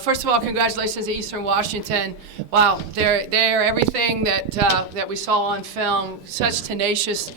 First of all, congratulations to Eastern Washington. Wow, they're everything that we saw on film. Such tenacious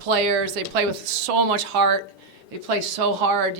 players. They play with so much heart. They play so hard.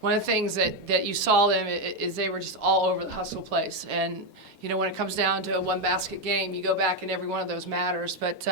One of the things that you saw them is they were just all over the hustle plays. And when it comes down to a one-basket game, you go back and every one of those matters. But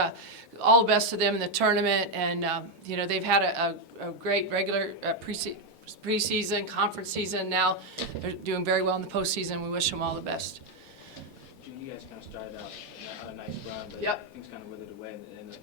all the best to them in the tournament. And they've had a great regular preseason, conference season. Now they're doing very well in the postseason. We wish them all the best. You guys kind of started out on a nice run, but Yep. things kind of withered away.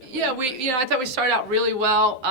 Yeah, I thought we started out really well.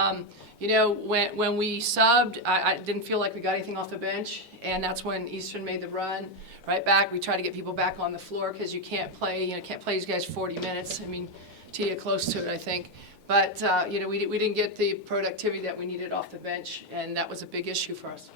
When we subbed, I didn't feel like we got anything off the bench, and that's when Eastern made the run right back. We tried to get people back on the floor because you can't play these guys 40 minutes. I mean, Tia close to it, I think. But, we didn't get the productivity that we needed off the bench, and that was a big issue for us.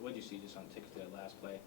What did you see just on tickets to that last play?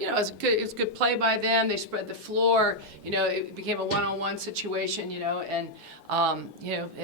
It was a good play by them. They spread the floor. It became a one-on-one situation. And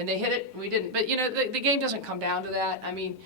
they hit it. We didn't. But the game doesn't come down to that. I mean,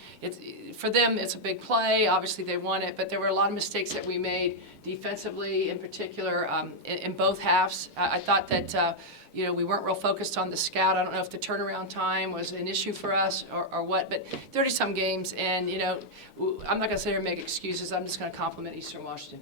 for them, it's a big play. Obviously, they won it. But there were a lot of mistakes that we made defensively, in particular, in both halves. I thought that. We weren't real focused on the scout. I don't know if the turnaround time was an issue for us or what, but 30-some games, and, I'm not going to sit here and make excuses. I'm just going to compliment Eastern Washington.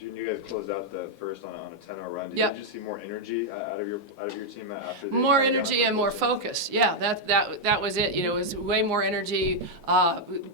June, you guys closed out the first on a 10-0 run. Did Yep. you just see more energy out of your team after the More energy and more focus. Yeah, that was it. It was way more energy.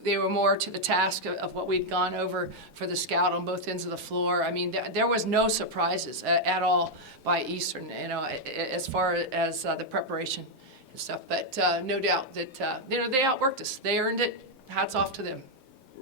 They were more to the task of what we'd gone over for the scout on both ends of the floor. I mean, there was no surprises at all by Eastern, as far as the preparation and stuff. But no doubt that they outworked us. They earned it. Hats off to them.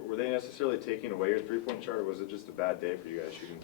Were they necessarily taking away your three-point shot, or was it just a bad day for you guys shooting?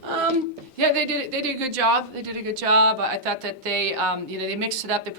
Yeah, they did a good job. I thought that they mixed it up. They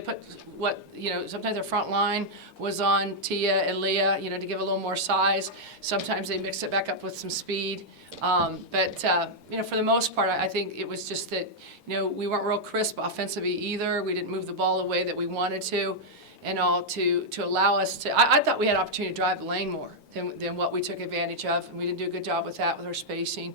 put what sometimes their front line was on Tia and Leah, to give a little more size. Sometimes they mixed it back up with some speed. But for the most part, I think it was just that we weren't real crisp offensively either. We didn't move the ball the way that we wanted to, and all to allow us to. I thought we had opportunity to drive the lane more than what we took advantage of, and we didn't do a good job with that, with our spacing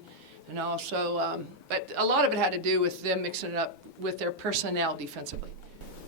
and all. So, but a lot of it had to do with them mixing it up with their personnel defensively.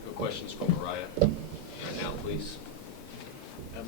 No questions from Mariah right now, please.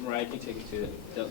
Mariah, can you take it to the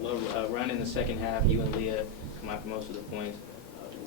little run in the second half? You and Leah come out for most of the points.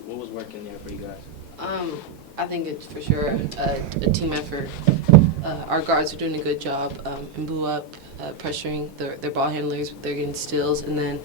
What was working there for you guys? I think it's for sure a team effort. Our guards are doing a good job and blew up, pressuring their ball handlers. They're getting steals. And then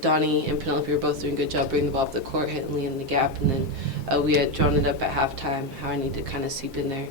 Donnie and Penelope were both doing a good job bringing the ball up the court, hitting Leah in the gap. And then we had drawn it up at halftime, how I need to kind of seep in there,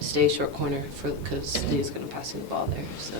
stay short corner because Leah's going to pass me the ball there. So.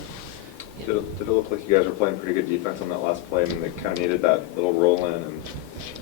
Yeah. Did it look like you guys were playing pretty good defense on that last play? I mean, they kind of needed that little roll in and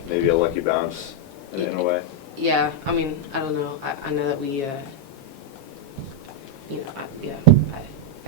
maybe a lucky bounce in a way. Yeah, I mean, I don't know. I know that we, I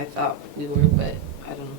thought we were, but I don't know.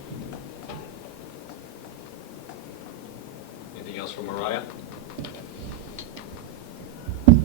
Anything else from Mariah?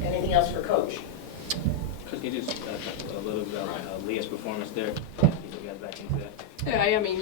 Anything else for Coach? Could you just talk a little bit about Leah's performance there? Get you guys back into that. Yeah, I mean,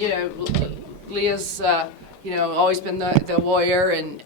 Leah's, always been the warrior, and,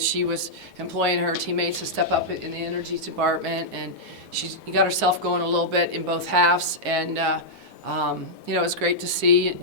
she was employing her teammates to step up in the energy department, and she's got herself going a little bit in both halves, and, it was great to see,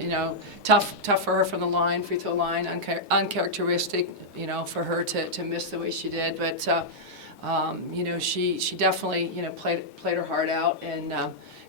tough for her from the line, free throw line, uncharacteristic, for her to miss the way she did, but, she definitely, played her heart out, and,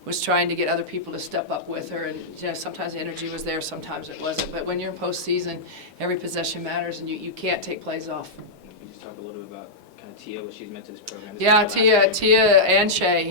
was trying to get other people to step up with her, and sometimes the energy was there, sometimes it wasn't. But when you're in postseason, every possession matters, and you can't take plays off. Can you just talk a little bit about kind of Tia, what she's meant to this program? Yeah, Tia and Shay,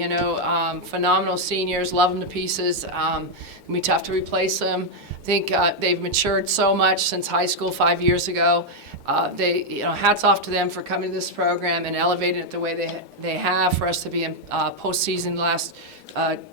phenomenal seniors, love them to pieces. It'll be tough to replace them. I think they've matured so much since high school 5 years ago. Hats off to them for coming to this program and elevating it the way they have, for us to be in postseason the last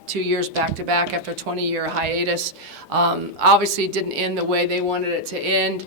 2 years back-to-back after a 20-year hiatus. Obviously didn't end the way they wanted it to end,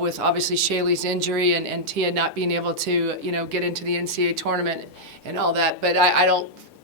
with obviously Shaylee's injury and Tia not being able to get into the NCAA tournament and all that. But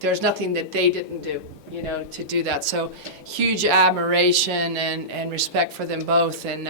there's nothing that they didn't do. you know, to do that. So huge admiration and respect for them both. And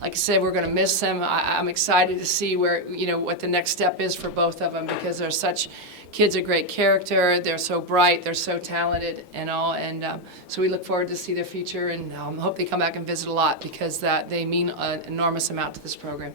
like I said, we're going to miss them. I'm excited to see where, you know, what the next step is for both of them, because they're such kids of great character. They're so bright. They're so talented and all. And so we look forward to see their future, and hope they come back and visit a lot, because they mean an enormous amount to this program.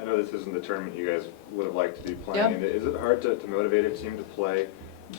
I know this isn't the tournament you guys would have liked to be playing. Yeah. Is it hard to motivate a team to play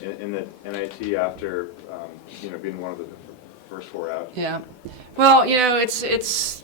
in the NIT after, you know, being one of the first 4 out? Yeah. Well, you know, it's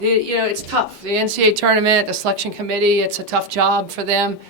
tough. The NCAA tournament, the selection committee, it's a tough job for them.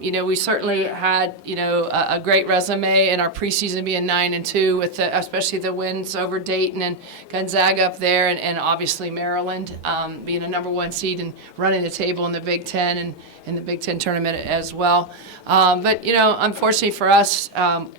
You know, we certainly had, you know, a great resume in our preseason, being 9-2 with especially the wins over Dayton and Gonzaga up there, and obviously Maryland being a number 1 seed and running the table in the Big Ten and in the Big Ten tournament as well. But you know, unfortunately for us,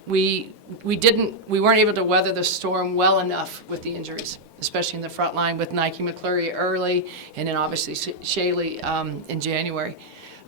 we weren't able to weather the storm well enough with the injuries, especially in the front line with Nike McClurry early, and then obviously Shaley in January.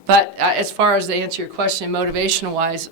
But as far as to answer your question, motivational-wise,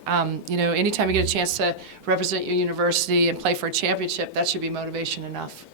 you know, anytime you get a chance to represent your university and play for a championship, that should be motivation enough.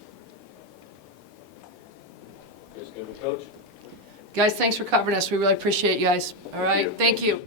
Guys good with Coach? Guys, thanks for covering us. We really appreciate you guys. All right, thank you.